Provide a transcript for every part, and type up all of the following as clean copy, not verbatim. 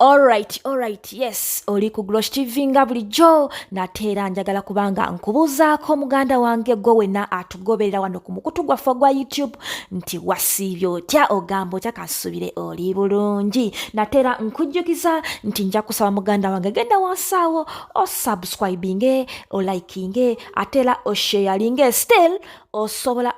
Alright, yes, oli ku Glosh TV nga bulijjo nateera njagala kubanga nkubuuzaako muganda wange gwe wenna atugoberera wano ku mukutu gwaffe gwa YouTube nti wasiibye otya ogamba otya kasubire oli bulungi nateera nkujjukiza nti nja kusaba muganda wange genda wansaawo osubscribinge olikinge ateera osharinge still osobola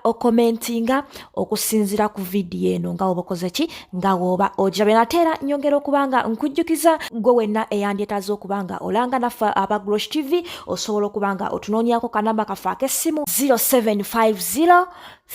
okomentinga okusinzira ku vidiyo eno nga woba okoze ki nga woba ogirabe nateera nyongera okubanga nkujjukiza gwe wenna eyandyetaaze okubanga olanga naffe aba Glosh TV osobola okubanga otunoonyako kanamba kaffe ak'essimu 0750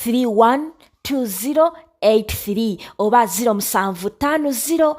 312083 oba 0750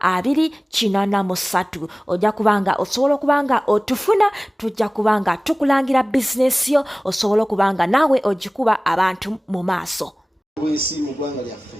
312083 ojja kubanga osobola okubanga otufuna tujja kubanga tukulangira bizinesi yo osobola okubanga naawe ogikuba abantu mu maaso bw'ensi mu ggwanga lyaffe.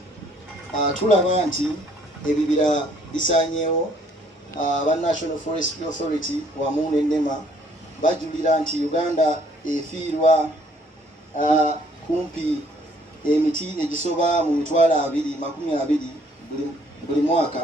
Tulaba nti ebibira bisaanyeewo. Aba National Forestry Authority wamu n'ennema bajulira nti Uganda efiirwa kumpi emiti egisoba mu 220 buli mwaka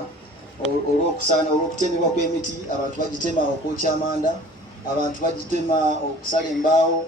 olw'okutemebwa kw'emiti. Abantu bagitema okwokya amanda, abantu bagitema okusala embaawo,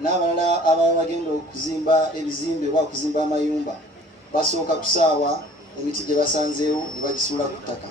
n'abalala ababa bagenda okuzimba ebizimbe oba okuzimba amayumba basooka kusaawa emiti gye basanzeewo ne bagisuula ku ttaka.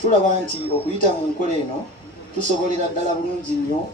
Tulaba nti okuyita mu nkola eno tusobolera ddala bulungi nnyo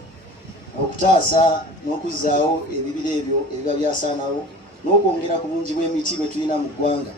okutaasa n'okuzzaawo ebibira ebyo ebiba byasaanawo n'okwongera ku bungi bw'emiti bwe tulina mu ggwanga,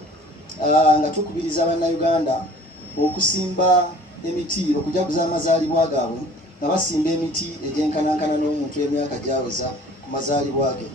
nga tukubiriza bannayuganda okusimba emiti okujaguza amazaalibwa gaabwe nga basimba emiti egyenkanankana n'omuntu emyaka gyaweza ku mazaalibwa ge.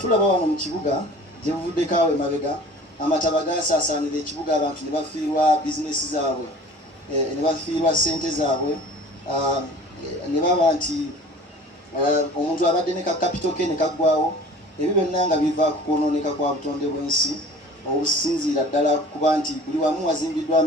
Tulaba wano mu kibuga gye buvuddeko awo emabega amataba gasaasaanira ekibuga, abantu ne bafiirwa bizinesi zaabwe, ne bafiirwa ssente zaabwe, ne baba nti omuntu abadde ne kakapito ke ne kaggwawo. Ebyo byonna nga biva ku kwonooneka kwa butonde bw'ensi obusinziira ddala kuba nti buli wamu wazimbiddwa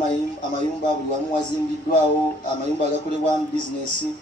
amayumba, buli wamu wazimbiddwawo amayumba agakolebwamu bizinesi,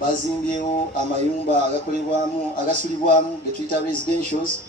bazimbyewo amayumba agakolebwamu agasulibwamu ge tuyita residentials.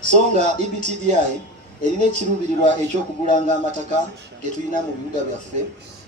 So nga EBTDI erina ekiruubirirwa eky'okugulanga amataka ge tulina mu bibuga byaffe,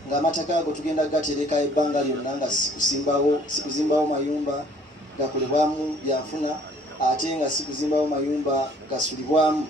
ng'amataka ago tugenda gatereka ebbanga lyonna nga sikuzimbawo mayumba gakolebwamu byanfuna, ate nga sikuzimbawo mayumba gasulibwamu,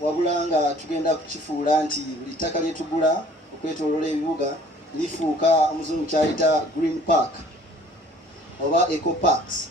wabula nga tugenda kukifuula nti buli ttaka lye tugula okwetooloola ebibuga lifuuka omuzungu kyayita green park oba eco parks,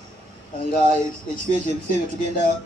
nga ebifo ebyo tugenda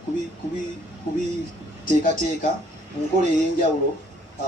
kubiteekateeka mu nkola ey'enjawulo,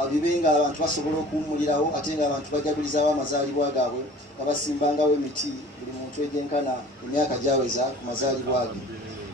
bibe nga abantu basobola okuwummulirawo ate nga abantu bajagulizaawo amazaalibwa gaabwe nga basimbangawo emiti buli muntu egyenkana emyaka gyaweza ku mazaalibwa ge.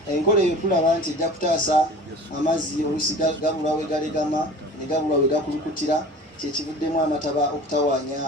Enkola eyo tulaba nti ejja kutaasa amazzi oluusi gabula we galegama ne gabula we gakulukutira, kyekivuddemu amataba okutawaanya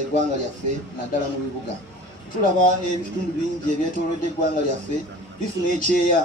eggwanga lyaffe naddala mu bibuga. Tulaba ebitundu bingi ebyetoolodde eggwanga lyaffe bifuna ekyeya,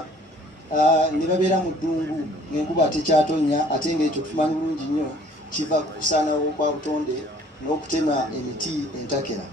ne babeera mu ddungu ng'enkuba tekyatonnya, ate ng'ekyo tumanyi bulungi nnyo kiva ku kusaanawo kwa butonde n'okutema emiti entakera.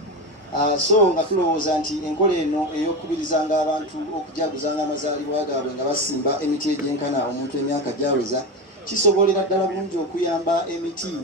So nga tulowooza nti enkola eno ey'okukubirizanga abantu okujaguzanga amazaalibwa gaabwe nga basimba emiti egyenkana omuntu emyaka gyaweza kisobolera ddala bulungi okuyamba emiti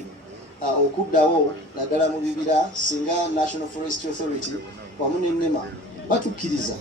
okuddawo naddala mu bibira singa National Forestry Authority wamu n'ennema batukkiriza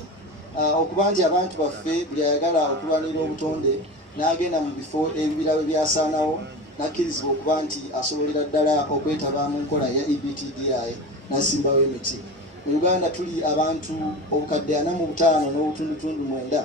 okuba nti abantu baffe buli ayagala okulwanira obutonde n'agenda mu bifo ebibira we byasaanawo nakkirizibwa okuba nti asobolera ddala okwetaba mu nkola ya EBTDI n'asimbawo emiti. Mu Uganda tuli abantu obukadde 45.9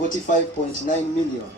45.9 million.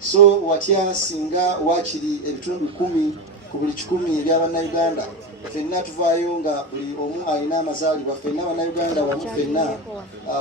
So watya singa wakiri ebitundu 10 ku buli 10 eby'abannayuganda ffenna tuvaayo nga buli omu alina amazaalibwa, ffenna abannayuganda wamu ffenna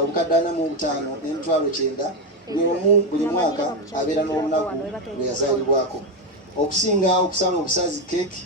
obukadde 45,900 buli omu buli mwaka abeera n'olunaku lwe yazaalibwako. Okusinga okusala obusazi keeki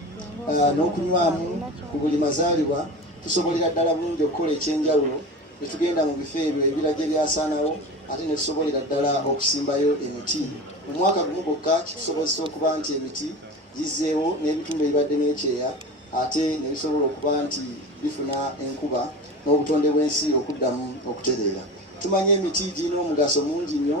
n'okunywamu ku buli mazaalibwa tusobolera ddala bulungi okukola ekyenjawulo ne tugenda mu bifo ebyo ebiragye byasaanawo ate ne tusobolera ddala okusimbayo emiti. Mu mwaka gumu gwokka kitusobozesa okuba nti emiti gizzeewo n'ebitundu ebibadde n'ekyeya ate ne bisobola okuba nti bifuna enkuba n'obutonde bw'ensi okuddamu okutereera. Tumanye emiti girina omugaso mungi nnyo.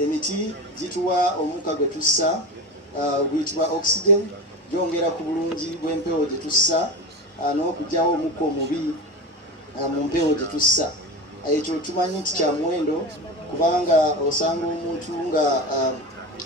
Emiti gituwa omukka gwe tussa guyitibwa oxygen, gyongera ku bulungi bw'empewo gye tussa n'okugyawo omukka omubi mu mpewo gye tussa. Ekyo tumanyi nti kya muwendo kubanga osanga omuntu nga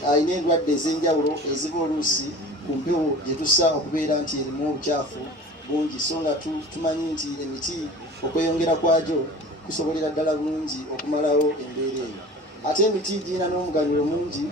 alina endwadde ez'enjawulo eziba oluusi ku mpewo gye tussa okubeera nti erimu obukyafu bungi, so nga tumanyi nti emiti okweyongera kwajo kusobolera ddala bulungi okumalawo embeera eyo. Ate emiti girina n'omuganyulo mungi.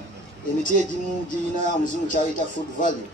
Emiti egimu girina omuzungu kyayita food value,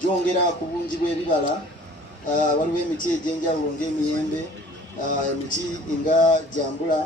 gyongera ku bungi bw'ebibala. Waliwo emiti egy'enjawulo ng'emiyembe, emiti nga jambula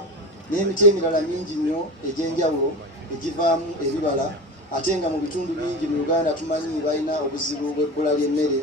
n'emiti emirala mingi nnyo egy'enjawulo egivaamu ebibala. Ate nga mu bitundu bingi mu Uganda tumanyi balina obuzibu bw'ebbula ly'emmere,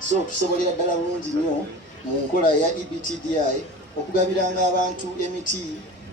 so tusobolera ddala bulungi nnyo mu nkola ya EBTDI okugabiranga abantu emiti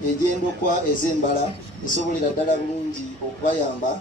egy'endokwa ez'embala esobolera ddala bulungi okubayamba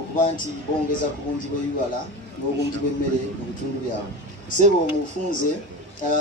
okuba nti bongeza ku bungi bw'ebibala n'obungi bw'emmere mu bitundu byabwe. Ssebo mu bufunze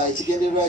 ekigendererwa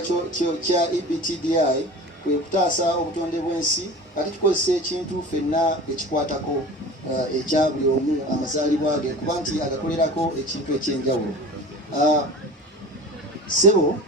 kya EBTDI kwe kutaasa obutonde bw'ensi, kati tukozesa ekintu ffenna ekikwatako ekya buli omu amazaalibwa ge kuba nti agakolerako ekintu ekyenjawulo. Ssebo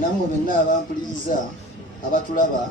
nammwe benna abampuliriza abatulaba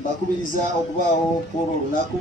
mbakubiriza okubaawo kwolwo olunaku,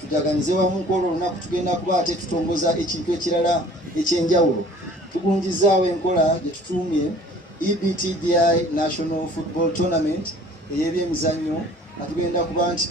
tujaganize wamu kwolwo olunaku. Tugenda kuba ate tutongoza ekintu ekirala ekyenjawulo. Tugunjizaawo enkola gye tutuumye EBTDI National Football Tournament ey'ebyemizannyo nga tugenda kuba nti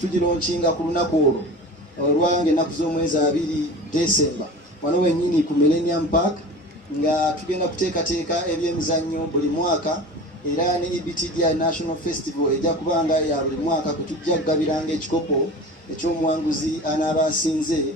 tugilonkinga ku lunaku olwo olwanga ennaku z'omwezi 2 Desemba wano wennyini ku Millennium Park, nga tugenda kuteekateeka ebyemizannyo buli mwaka, era ne EBTDI National Festival ejja kubanga ya buli mwaka kwe tujja kugabiranga ekikopo eky'omuwanguzi anaaba asinze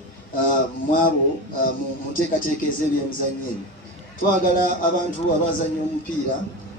mu abo mu nteekateeka ez'ebyemizannyo ebyo. Twagala abantu abazannya omupiira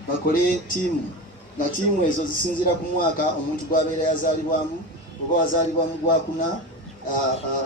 bakole ttiimu, nga ttiimu ezo zisinzira ku mwaka omuntu gw'abeera yazaalibwamu. Oba wazaalibwamu Gwakuna,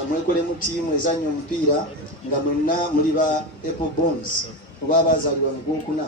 mwekolemu ttiimu ezannya omupiira nga mwenna muli ba Apple Bonds oba abazaalibwa mu Gwokuna,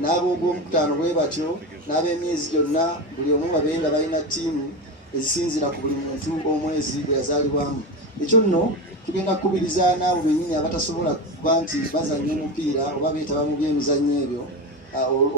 n'ab'Ogwomukutaano bwe batyo, n'ab'emyezi gyonna buli omu babeere nga balina ttiimu ezisinzira ku buli muntu omwezi gwe yazaalibwamu. Ekyo nno tugenda kukubiriza n'abo bennyini abatasobola kuba nti bazannya omupiira oba beetaba mu byemizannyo ebyo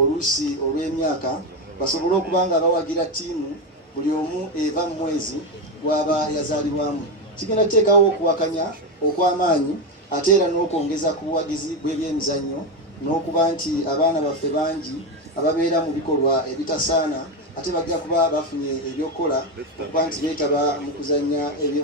oluusi olw'emyaka, basobole okuba nga bawagira ttiimu buli omu eva mu mwezi gw'aba yazaalibwamu. Kigenda kuteekawo okuwakanya okw'amaanyi ate era n'okwongeza ku buwagizi bw'ebyemizannyo, n'okuba nti abaana baffe bangi ababeera mu bikolwa ebitasaana ate bajja kuba bafunye ebyokukola okuba nti beetaba mu kuzannya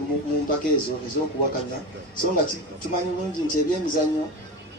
mu mpaka ezo ez'okuwakanya. So nga tumanyi bulungi nti ebyemizannyo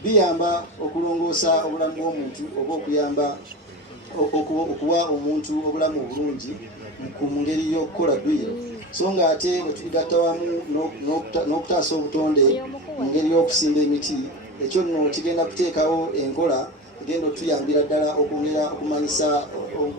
biyamba okulongoosa obulamu bw'omuntu oba okuyamba okuwa omuntu obulamu obulungi mu ngeri y'okukola bbiri. So nga ate bwe tubigatta wamu n'okutaasa obutonde mu ngeri y'okusimba emiti, ekyo nno kigenda kuteekawo enkola egenda otuyambira ddala okwongera okumanyisa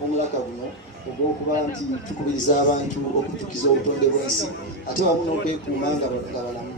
omulaka guno ogw'okuba nti tukubiriza abantu okujjukiza obutonde bw'ensi ate wamu n'okwekuuma nga balamu.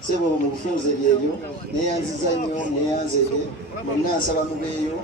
Ssebo mu bufunze byebyo neeyanziza nnyo neeyanzeege, mwenna nsaba mubeeyo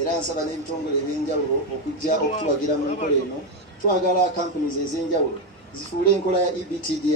era nsaba n'ebitongole eby'enjawulo okujja okutuwagira mu nkola eno. Twagala companies ez'enjawulo zifuule enkola ya EBTDI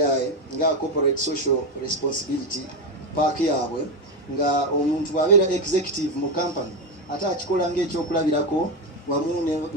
nga corporate social responsibility paaka yaabwe, nga omuntu bw'abeera executive mu company ate akikola ng'ekyokulabirako wamu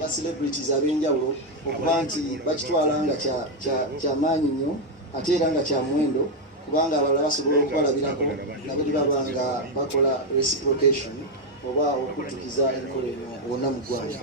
ba celebrities ab'enjawulo okuba nti bakitwala nga kyamaanyi nnyo ate era nga kya muwendo, kubanga abalala basobola okubalabirako nabo baba nga bakola reciprocation oba okujjukiza enkola eno wonna mu ggwanga.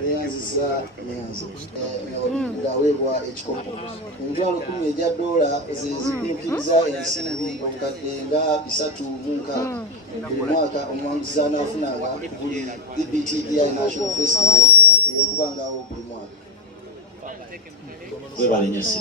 Neyanziza ng'aweebwa ekikopo $10,000 ejja ze zikumpiriza ensimbi obukadde nga 360 buli mwaka omuwanguzi anaafunanga ku buli EBTDI National Festival ey'okubangawo buli mwaka. Webalanyasi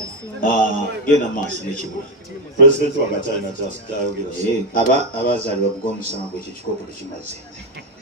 genda maaso n'ekibula pulezidenti wakati alina kyayogera abazaalibwa bug'omusango ekyo kikopo tekimaze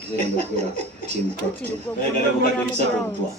zirenda okubeera tiimu captain nayagala bukadde 3 omutwa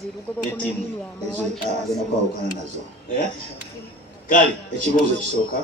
n'ettiimu ezo agenda kwawukana nazo. kale ekibuuzo kisooka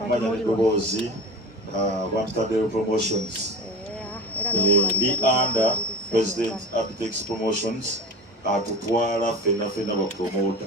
amanya n'eddoboozi bantutaddeyo promotions ndi under president Apitex Promotions atutwala ffenna ba promota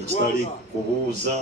ekitali kubuuza